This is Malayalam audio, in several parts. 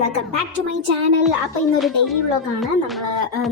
Welcome back to my channel. അപ്പോൾ ഇന്നൊരു ഡെയിലി വ്ളോഗാണ്. നമ്മൾ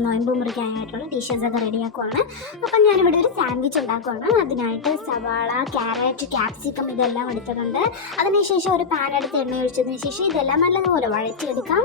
നോയമ്പ് മുറിക്കാനായിട്ടുള്ള ഡിഷസൊക്കെ റെഡിയാക്കുവാണ്. അപ്പം ഞാനിവിടെ ഒരു സാൻഡ്വിച്ച് ഉണ്ടാക്കുവാണ്. അതിനായിട്ട് സവാള, ക്യാരറ്റ്, ക്യാപ്സിക്കം ഇതെല്ലാം എടുത്തിട്ടുണ്ട്. അതിനുശേഷം ഒരു പാൻ എടുത്ത് എണ്ണ ഒഴിച്ചതിന് ശേഷം ഇതെല്ലാം നല്ലതുപോലെ വഴറ്റിയെടുക്കാം.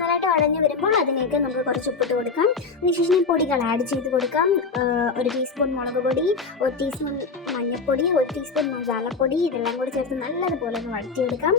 നന്നായിട്ട് വഴഞ്ഞ് വരുമ്പോൾ അതിലേക്ക് നമുക്ക് കുറച്ച് ഉപ്പിട്ട് കൊടുക്കാം. അതിനുശേഷം ഈ പൊടികൾ ആഡ് ചെയ്ത് കൊടുക്കാം. 1 ടീസ്പൂൺ മുളക് പൊടി, 1 ടീസ്പൂൺ മഞ്ഞൾപ്പൊടി, 1 ടീസ്പൂൺ മസാലപ്പൊടി, ഇതെല്ലാം കൂടി ചേർത്ത് നല്ലതുപോലെ ഒന്ന് വഴറ്റിയെടുക്കാം.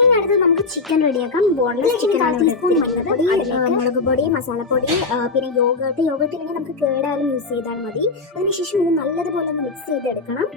ഇനി അടുത്ത് നമുക്ക് ചിക്കൻ റെഡിയാക്കാം. ബോൺലെസ് ചിക്കൻ 1 ടീസ്പൂൺ മഞ്ഞൾപ്പൊടി, മുളക് പൊടി, മസാലപ്പൊടി, പിന്നെ യോഗട്ട് ഇല്ലെങ്കിൽ നമുക്ക് കേടാലും യൂസ് ചെയ്താൽ മതി. അതിനുശേഷം ഇത് നല്ലതുപോലെ ഒന്ന് മിക്സ് ചെയ്തെടുക്കണം.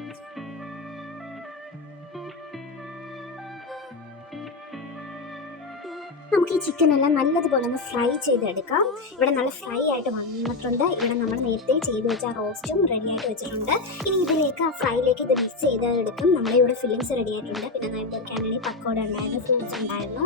നമുക്ക് ഈ ചിക്കൻ എല്ലാം നല്ലതുപോലെ ഒന്ന് ഫ്രൈ ചെയ്തെടുക്കാം. ഇവിടെ നല്ല ഫ്രൈ ആയിട്ട് വന്നിട്ടുണ്ട്. ഇവിടെ നമ്മൾ നേരത്തെ ചെയ്ത് വെച്ച റോസ്റ്റും റെഡി ആയിട്ട് വെച്ചിട്ടുണ്ട്. ഇനി ഇതിലേക്ക് ആ ഫ്രൈയിലേക്ക് ഇത് മിക്സ് ചെയ്തെടുക്കും. നമ്മുടെ ഇവിടെ ഫില്ലിങ്സ് റെഡി ആയിട്ടുണ്ട്. പിന്നെ നോയമ്പൊക്കെയാണെങ്കിൽ പക്കോട ഉണ്ടായിരുന്നു, ഫ്രൂട്ട്സ് ഉണ്ടായിരുന്നു.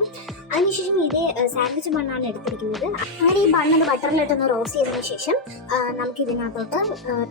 അതിനുശേഷം ഇതേ സാൻഡ്വിച്ച് ബണ്ണാണ് എടുത്തിരിക്കുന്നത്. അങ്ങനെ ഈ ബണ്ണൊന്ന് ബട്ടറിലിട്ടൊന്ന് റോസ്റ്റ് ചെയ്തതിന് ശേഷം നമുക്ക് ഇതിനകത്തോട്ട്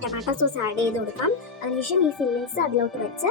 ടൊമാറ്റോ സോസ് ആഡ് ചെയ്ത് കൊടുക്കാം. അതിനുശേഷം ഈ ഫില്ലിങ്സ് അതിലോട്ട് വെച്ച്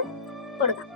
കൊടുക്കാം.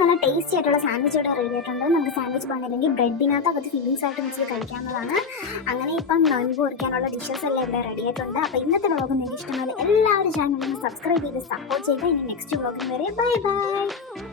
നല്ല ടേസ്റ്റി ആയിട്ടുള്ള സാൻഡ്വിച്ച് ഇവിടെ റെഡി ആയിട്ടുണ്ട്. നമുക്ക് സാൻഡ്വിച്ച് ബണ്ണില്ലെങ്കിൽ ബ്രെഡിനകത്ത് അകത്ത് ഫില്ലിങ്സ് ആയിട്ട് വെച്ച് കഴിക്കാവുന്നതാണ്. അങ്ങനെ ഇപ്പം നോയമ്പ് കുറിക്കാനുള്ള ഡിഷസ് എല്ലാം ഇവിടെ റെഡി ആയിട്ടുണ്ട്. അപ്പോൾ ഇന്നത്തെ വ്ളോഗ് നിങ്ങൾക്ക് ഇഷ്ടമായി എല്ലാവരും ചാനലിന് സബ്സ്ക്രൈബ് ചെയ്ത് സപ്പോർട്ട് ചെയ്യുക. ഇനി നെക്സ്റ്റ് വ്ളോഗിൽ വരെ ബൈ ബൈ.